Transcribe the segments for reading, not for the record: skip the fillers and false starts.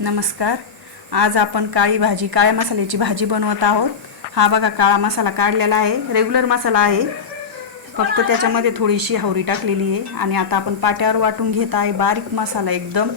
नमस्कार. आज आपण काळी भाजी, काळ्या मसाल्याची भाजी बनवत आहोत. हा बघा काळा मसाला काढलेला आहे, रेग्युलर मसाला आहे, फक्त त्याच्यामध्ये थोडीशी हवरी टाकलेली आहे. आणि आता आपण पाट्यावर वाटून घेत आहे. बारीक मसाला एकदम.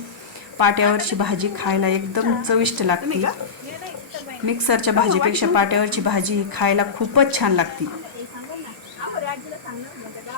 पाट्यावरची भाजी खायला एकदम चविष्ट लागते. मिक्सरच्या भाजीपेक्षा पाट्यावरची भाजी खायला खूपच छान लागते.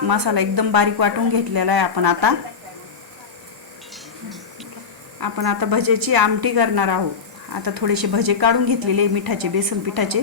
मसाला एकदम बारीक वाटून घेतलेला आहे. आपण आता भज्याची आमटी करणार आहोत. आता थोडेसे भजे काढून घेतलेले मिठाचे, बेसन पिठाचे.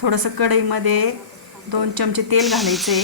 थोडंसं कढईमध्ये 2 चमचे तेल घालायचे.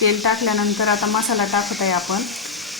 तेल टाकल्यानंतर आता मसाला टाकत आहे आपण.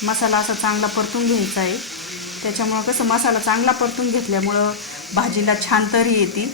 मसाला असा चांगला परतून घ्यायचा आहे. त्याच्यामुळं कसं मसाला चांगला परतून घेतल्यामुळं भाजीला छान तरी येते.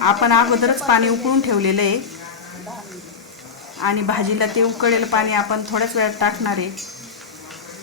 आपण अगोदरच पाणी उकळून ठेवलेलं आहे आणि भाजीला ते उकळलेलं पाणी आपण थोड्याच वेळात टाकणार आहे.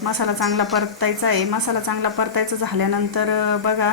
मसाला चांगला परतायचा आहे. मसाला चांगला परतायचा झाल्यानंतर बघा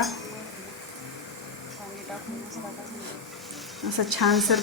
असं छानसर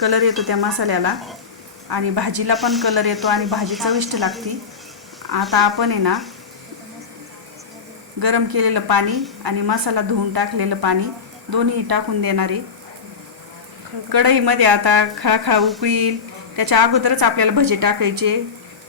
कलर येतो त्या मसाल्याला आणि भाजीला पण कलर येतो आणि भाजी चविष्ट लागते. आता आपण आहे ना गरम केलेलं पाणी आणि मसाला धुवून टाकलेलं पाणी दोन्ही टाकून देणार आहे. कढईमध्ये आता खळाखळा उकळील त्याच्या अगोदरच आपल्याला भजे टाकायचे.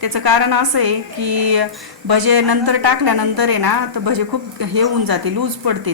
त्याचं कारण असं आहे की भजे नंतर टाकल्यानंतर आहे ना तर भजे खूप हे होऊन जाते, लूज पडते.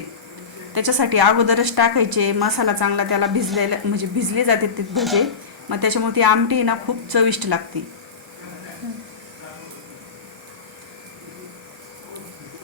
त्याच्यासाठी अगोदरच टाकायचे. मसाला चांगला त्याला भिजलेला म्हणजे भिजले जाते ते भजे. मग त्याच्यामुळे ती आमटी ना खूप चविष्ट लागते.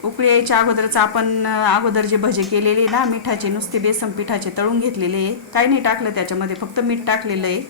उकळी यायच्या अगोदरच आपण अगोदर जे भजे केलेले ना मिठाचे, नुसते बेसन पिठाचे तळून घेतलेले आहे. काही नाही टाकलं त्याच्यामध्ये, फक्त मीठ टाकलेलं आहे.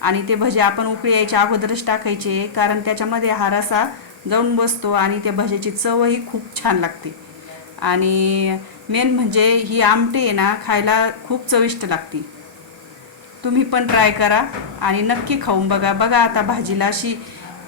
आणि ते भजे आपण उकळी यायच्या अगोदरच टाकायचे, कारण त्याच्यामध्ये हा रसा जाऊन बसतो आणि त्या भज्याची चवही खूप छान लागते. आणि मेन म्हणजे ही आमटी आहे ना खायला खूप चविष्ट लागते. तुम्ही पण ट्राय करा आणि नक्की खाऊन बघा. बघा आता भाजीला अशी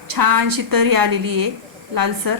छानशी तरी आलेली आहे, लालसर.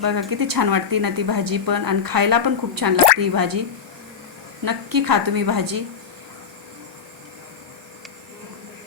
बघा किती छान वाटते ना ती भाजी पण, आणि खायला पण खूप छान लागते ही भाजी. नक्की खा तुम्ही भाजी.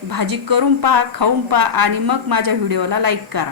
भाजी करून पहा, खाऊन पहा आणि मग माझ्या व्हिडिओला लाईक करा.